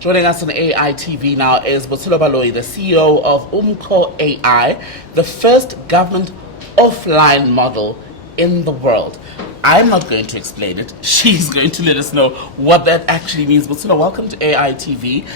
Joining us on AI TV now is Baloyi, the CEO of UmkhoAI, the first government offline model in the world. I'm not going to explain it. She's going to let us know what that actually means. Botshelo, welcome to AI TV.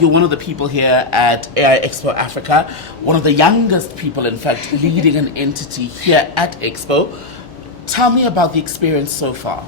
You're one of the people here at AI Expo Africa, one of the youngest people, in fact, leading an entity here at Expo. Tell me about the experience so far.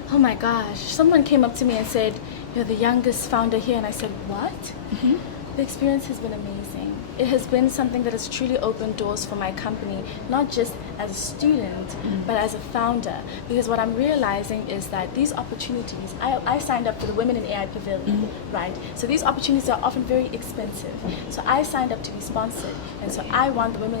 Oh my gosh, someone came up to me and said, "You're the youngest founder here," and I said, "What?" Mm-hmm. The experience has been amazing. It has been something that has truly opened doors for my company, not just as a student, but as a founder. Because what I'm realizing is that these opportunities, I signed up for the Women in AI Pavilion, right? So these opportunities are often very expensive. So I signed up to be sponsored. And so I won the Women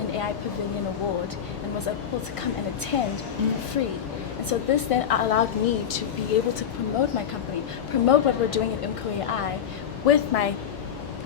in AI Pavilion award and was able to come and attend for free. And so this then allowed me to be able to promote my company, promote what we're doing at UmkhoAI with my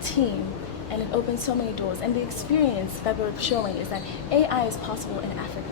team, and it opened so many doors. And the experience that we're showing is that AI is possible in Africa,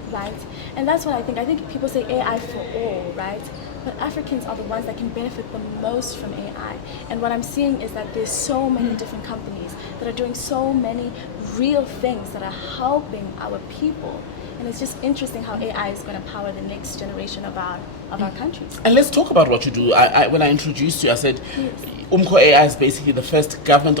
right? And that's what I think. I think people say AI for all, right? But Africans are the ones that can benefit the most from AI. And what I'm seeing is that there's so many different companies that are doing so many real things that are helping our people. And it's just interesting how AI is going to power the next generation of our countries. And let's talk about what you do. When I introduced you, I said, yes, UmkhoAI is basically the first government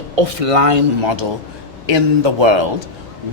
offline model in the world.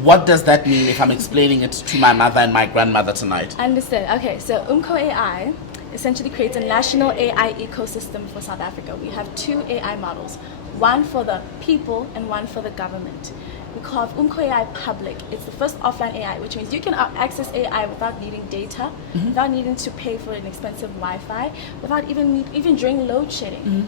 What does that mean if I'm explaining it to my mother and my grandmother tonight? Understood. Okay, so UmkhoAI essentially creates a national AI ecosystem for South Africa. We have two AI models, one for the people and one for the government. We call it UmkhoAI Public. It's the first offline AI, which means you can access AI without needing data, without needing to pay for an expensive Wi-Fi, without even during load shedding,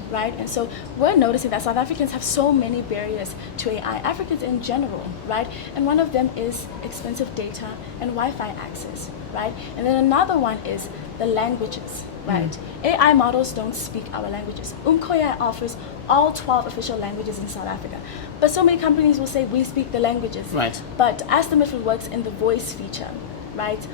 right? And so we're noticing that South Africans have so many barriers to AI, Africans in general, right? And one of them is expensive data and Wi-Fi access, right? And then another one is the languages, right? AI models don't speak our languages. UmkhoAI offers all 12 official languages in South Africa. But so many companies will say we speak the languages. Right. But ask them if it works in the voice feature, right?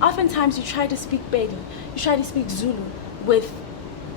Oftentimes you try to speak Pedi, you try to speak Zulu with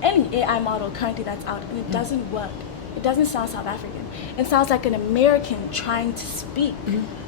any AI model currently that's out, and it doesn't work. It doesn't sound South African. It sounds like an American trying to speak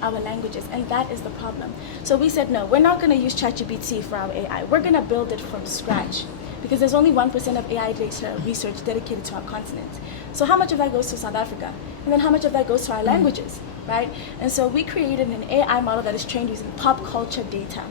our languages, and that is the problem. So we said, no, we're not going to use ChatGPT for our AI. We're going to build it from scratch, because there's only 1% of AI data research dedicated to our continent. So how much of that goes to South Africa? And then how much of that goes to our languages, right? And so we created an AI model that is trained using pop culture data.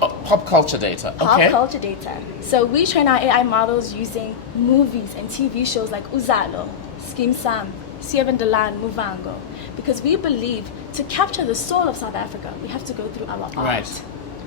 Pop culture data, okay. Pop culture data. So we train our AI models using movies and TV shows like Uzalo, Skeem Sam, Siebendelan, Muvango, because we believe to capture the soul of South Africa, we have to go through our art. Right.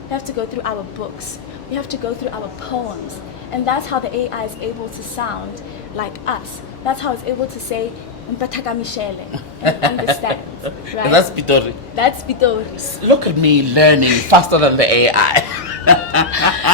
We have to go through our books. We have to go through our poems. And that's how the AI is able to sound like us. That's how it's able to say, Mpataka Michele, and understand, right? That's Pitori. That's Pitori. Look at me learning faster than the AI.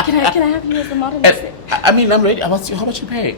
Can I have you as the model? I mean, I'm ready. How much you pay?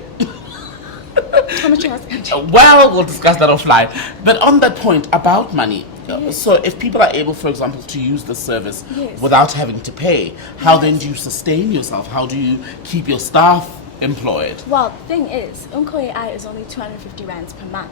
How much you asking? Well, we'll discuss that offline. But on that point about money, yes. So if people are able, for example, to use the service without having to pay, how then do you sustain yourself? How do you keep your staff employed? Well, the thing is, UmkhoAI is only 250 rands per month,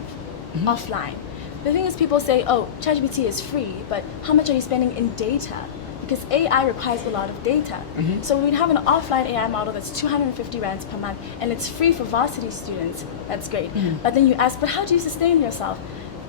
offline. The thing is, people say, oh, ChatGPT is free, but how much are you spending in data? Because AI requires a lot of data. So we'd have an offline AI model that's 250 rands per month, and it's free for varsity students. That's great. But then you ask, but how do you sustain yourself?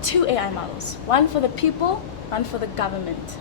Two AI models, one for the people, one for the government,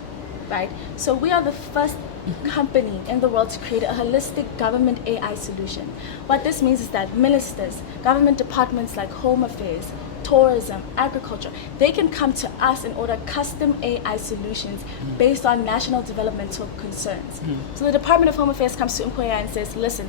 right? So we are the first company in the world to create a holistic government AI solution. What this means is that ministers, government departments like Home Affairs, tourism, agriculture, they can come to us and order custom AI solutions based on national developmental concerns. So the Department of Home Affairs comes to UmkhoAI and says, listen,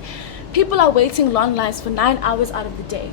people are waiting long lines for 9 hours out of the day.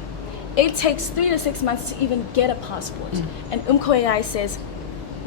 It takes 3 to 6 months to even get a passport. And UmkhoAI says,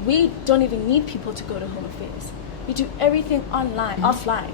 we don't even need people to go to Home Affairs. We do everything online, offline.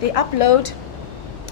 They upload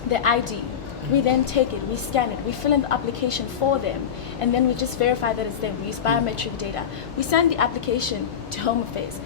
their ID. We then take it, we scan it, we fill in the application for them, and then we just verify that it's them. We use biometric data. We send the application to Home Affairs.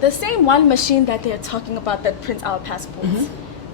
The same one machine that they're talking about that prints our passports,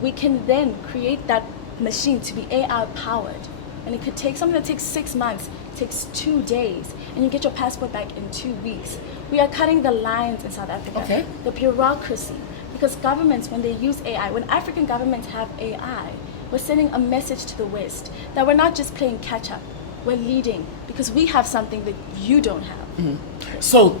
we can then create that machine to be AI powered, And it could take something that takes 6 months, takes 2 days, and you get your passport back in 2 weeks. We are cutting the lines in South Africa, Okay. the bureaucracy. Because governments, when they use AI, when African governments have AI, we're sending a message to the West that we're not just playing catch up, we're leading because we have something that you don't have. So,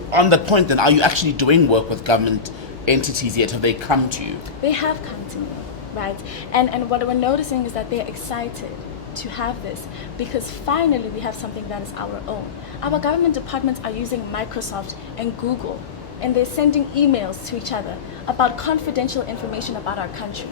on that point, then, are you actually doing work with government entities yet? Have they come to you? They have come to me, right? And what we're noticing is that they're excited to have this because finally we have something that is our own. Our government departments are using Microsoft and Google, and they're sending emails to each other about confidential information about our country.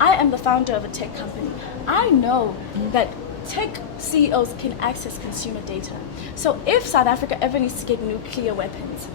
I am the founder of a tech company. I know that tech CEOs can access consumer data. So if South Africa ever needs to get nuclear weapons,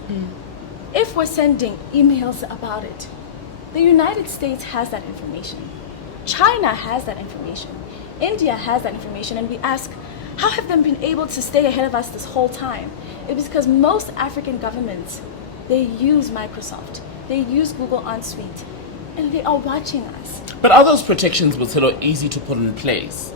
if we're sending emails about it, the United States has that information. China has that information. India has that information. And we ask, how have they been able to stay ahead of us this whole time? It was because most African governments, they use Microsoft. They use Google On Suite. And they are watching us. But are those protections, Botshelo, easy to put in place,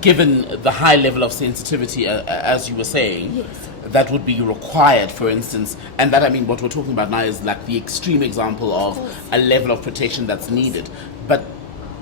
given the high level of sensitivity, as you were saying? Yes. That would be required, for instance, and that, I mean, what we're talking about now is like the extreme example of a level of protection that's needed. But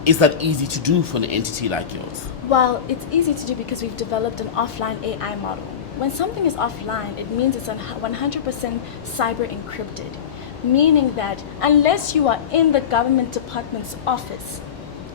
is that easy to do for an entity like yours? Well, it's easy to do because we've developed an offline AI model. When something is offline, it means it's 100% cyber encrypted, meaning that unless you are in the government department's office,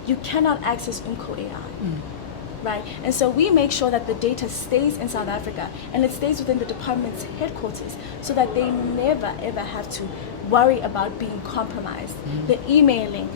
you cannot access UmkhoAI. Right? And so we make sure that the data stays in South Africa and it stays within the department's headquarters so that they never ever have to worry about being compromised. The emailing,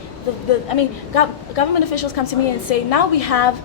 government officials come to me and say, now we have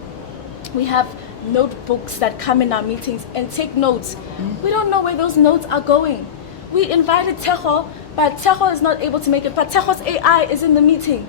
notebooks that come in our meetings and take notes. We don't know where those notes are going. We invited Tejo, but Tejo is not able to make it, but Tejo's AI is in the meeting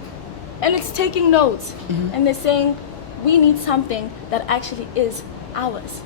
and it's taking notes. And they're saying, we need something that actually is ours,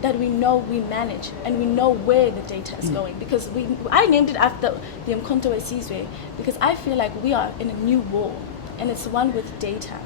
that we know we manage and we know where the data is going. Because I named it after the UmkhoAI because I feel like we are in a new war and it's one with data.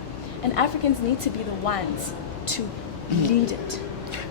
And Africans need to be the ones to lead it.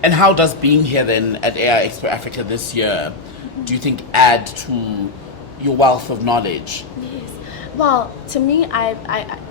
And how does being here then at AI Expo Africa this year, do you think, add to your wealth of knowledge? Yes. Well, to me, I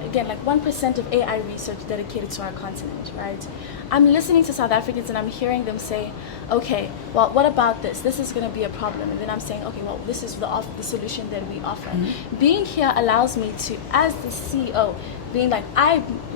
again, like 1% of AI research dedicated to our continent, right? I'm listening to South Africans and I'm hearing them say, okay, well, what about this? This is going to be a problem. And then I'm saying, okay, well, this is the solution that we offer. Being here allows me to, as the CEO, being like,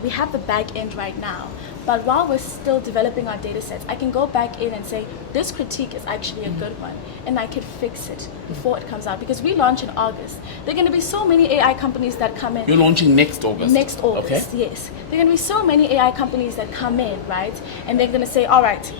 we have the back end right now. But while we're still developing our data sets, I can go back in and say, this critique is actually a good one. And I can fix it before it comes out. Because we launch in August. There are going to be so many AI companies that come in. You're launching next August? Next August, okay. Yes. There are going to be so many AI companies that come in, right? And they're going to say, all right,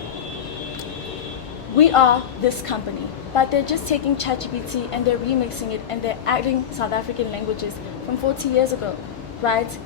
we are this company. But they're just taking ChatGPT and they're remixing it and they're adding South African languages from 40 years ago, right?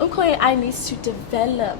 UmkhoAI needs to develop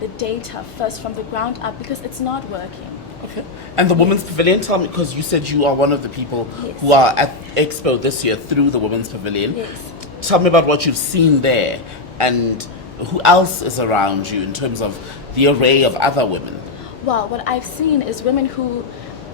the data first from the ground up because it's not working. Okay. And the Women's Pavilion, tell me, because you said you are one of the people Yes. who are at Expo this year through the Women's Pavilion. Yes. Tell me about what you've seen there and who else is around you in terms of the array of other women. Well, what I've seen is women who,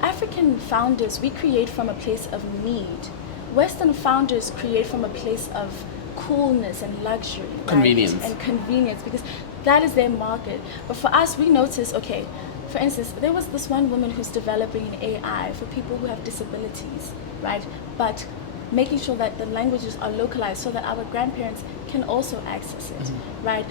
African founders, we create from a place of need. Western founders create from a place of coolness and luxury. Convenience. Right? And convenience, because that is their market. But for us, we notice, okay, for instance, there was this one woman who's developing an AI for people who have disabilities, right? But making sure that the languages are localized so that our grandparents can also access it, right?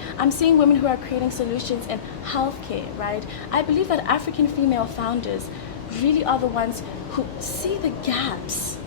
I'm seeing women who are creating solutions in healthcare, right? I believe that African female founders really are the ones who see the gaps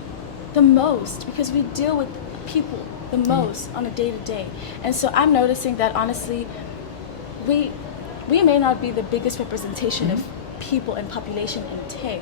the most because we deal with people the most on a day-to-day. And so I'm noticing that honestly, we may not be the biggest representation of people and population in tech,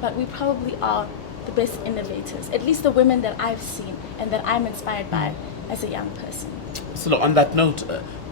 but we probably are the best innovators, at least the women that I've seen and that I'm inspired by as a young person. So on that note,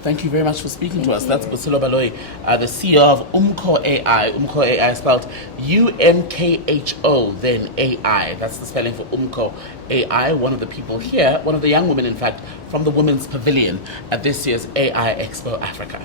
thank you very much for speaking to us. you. That's Botshelo Baloyi, the CEO of UmkhoAI. UmkhoAI spelled UmkHO, then AI. That's the spelling for UmkhoAI. One of the people here, one of the young women, in fact, from the Women's Pavilion at this year's AI Expo Africa.